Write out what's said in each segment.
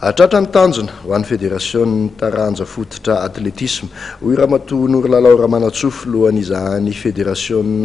Atratra ny tanjona ho an'ny fédération taranja fototra atletisme hoy Ramatoa Norilalao Ramanatsofo lohan'izany fédération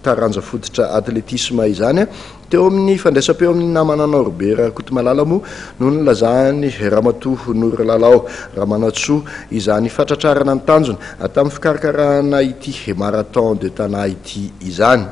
taranja fototra atletisme izany teo amin'ny fandraisam-peo amin'ny namanana Robert Kotomalala moa no nilazahany Ramatoa Norilalao Ramanatsofo izany fatratrarana ny tanjona tamin'ny fikarakarana ity marathon de Tana ity izany.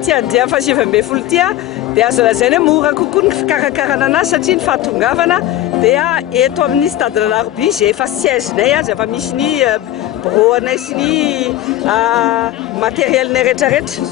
Tia dia fasivambe folo tia dia azo lazaina hoe mora kokoa ny fikarakarana anazy satria ny fahatongavana dia eto amin'ny stade de l'Arby zay efa siègenay azy efa misy ny broanay sy ny matériel-nay rehetrarehetra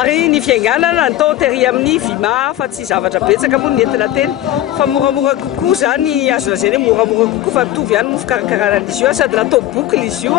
ary ny fianganana natao tery amin'ny vima fa tsy zavatra betsaka moa ny entina teny fa moramora kokoa zany azo lazaina hoe moramora kokoa fa mitovy ihany mo fikarakarana izy io sady natao boucle izy io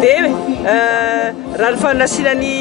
dia raha ny fanasiana ny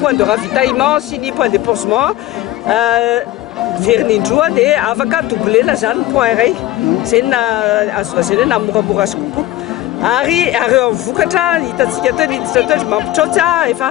point de ravitaillement sy ny point de posement verindroa dia afaka doublena zany point iray zay na azo lazaina hoe na moramora azy kokoa ary areo amin'ny vokatra hitantsika teo niditra teo mampitraotsy efa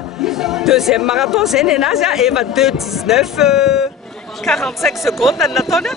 deuxième marathon zay ny anazy efa 2:19:45 secondes ny nataony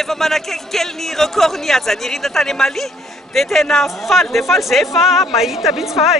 efa manakelikely ny record ny Ajanirina tany Mali dia tena faly dia faly zay fa mahita mihitsy fa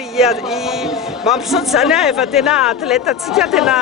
mampisaoty zany efa tena atleta atsika tena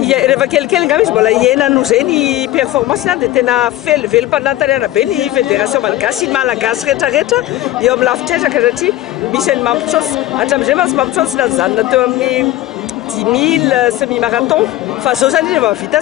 rehefa kelikely ngamba izy mbola ienano zay ny performance dia tena velom-panantanana be ny fédération malagasy ny malagasy rehetrarehetra eo amin'ny lafitrezaka satria misy ny mampisaoty hatramin'izay masy mampisaoty na zanona teo amin'ny 10 000 semi-marathon fa zao zany rehefa vita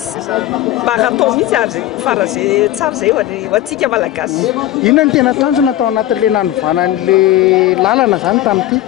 marathon mihitsy ary fara zay tsara zay ho antsika malagasy. Inona ny tena tanjona atao anatin'le nanovanan'le lalana zany tamin'ity?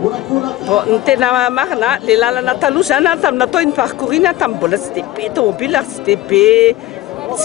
Ny tena marina le lalana taloha zany tamin'ny natao ny parcourina tamin'ny mbola tsy dia be tomobile ary tsy dia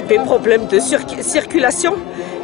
be problème de circulation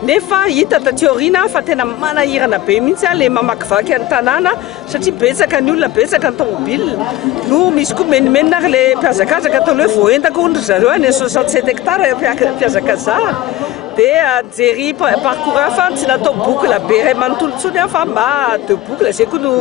nefa hita tatiorina fa tena manahirana be mihitsy le mamakivaky ny tanàna satria betsaka ny olona betsaka ny tomobile no misy koa menimenina ary le mpiazakazaka ataony hoe voentako ondry zareo ny 67 hectares mpiazakazaha dia jery parcours fa tsy natao boucle be iray manontolontsony fa mba de boucle zay koa no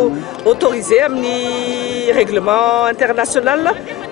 autorisé amin'ny règlement international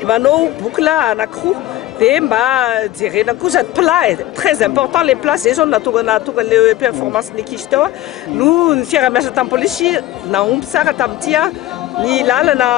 manao boucle anankiroa dia mba jerena koa sady plat très important les plats zay zao nahatonga le performance nikisy teo no ny fiara-miasa tamin'ny polisy naompy tsara tamin'ity ny lalana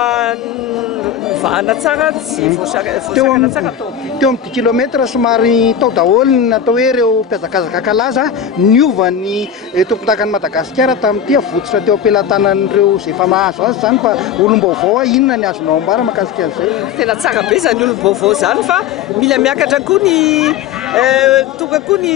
vahana tsara tsy voasakana tsara tao teo amin'ny 10 kilometra somary tao daholo natao hoe ireo mpiazakazaka kalaza niovany tompontakan'ny Madagasikara tamin'ity avotsitra teo ampelantanan'ireo zay efa mahazo azy zany fa olom-baovao inona ny azonao ambara mahakasika an'izay? Tena tsara be zany olom-baovao zany fa mila miakatra koa ny tonga koa ny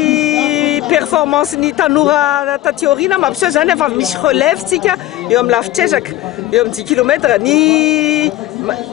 performance ny tanora tatiorina mampiseho zany efa misy relève tsika eo amin'ny lafitrezaka eo amin'ny 10 kilometra ny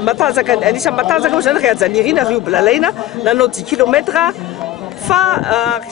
matanjaka anisan'ny matanjaka moa zany ry Ajanirina ry Obilalaina nanao 10 kilometra fa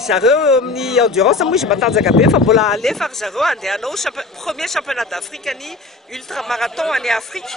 zareo amin'ny endurance moa izy matanjaka be fa mbola alefa ry zareo andeha hanao premier championnat d'Afrique ny ultramarathon any Afrique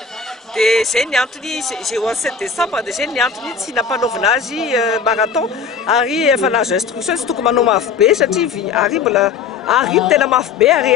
dia zay ny antony zay ho 7 décembre dia zay ny antony tsy nampanaovina azy marathon ary efa nahazo instruction tsy tokony manao mafy be satria ary mbola ary tena mafy be ary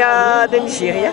de Nigeria.